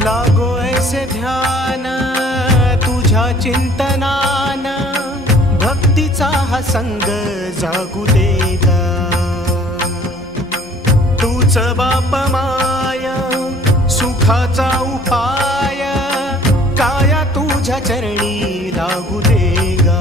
लागो ऐसे ध्यान तुझ्या चिंतनान, भक्तीचा हा संग जागू दे ग। तूच बाप माया सुखाचा उपाय, काया तुझ्या चरणी लागू दे ग।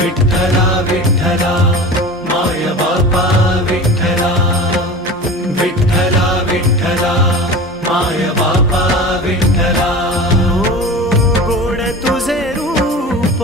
विठ्ठला विठ्ठला माय बापा विठ्ठला, विठ्ठला विठ्ठला माय बापा विठ्ठला। गोड तुझे रूप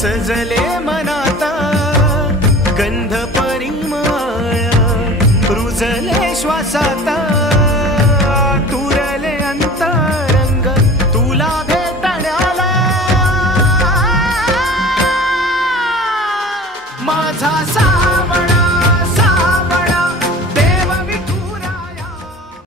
सजले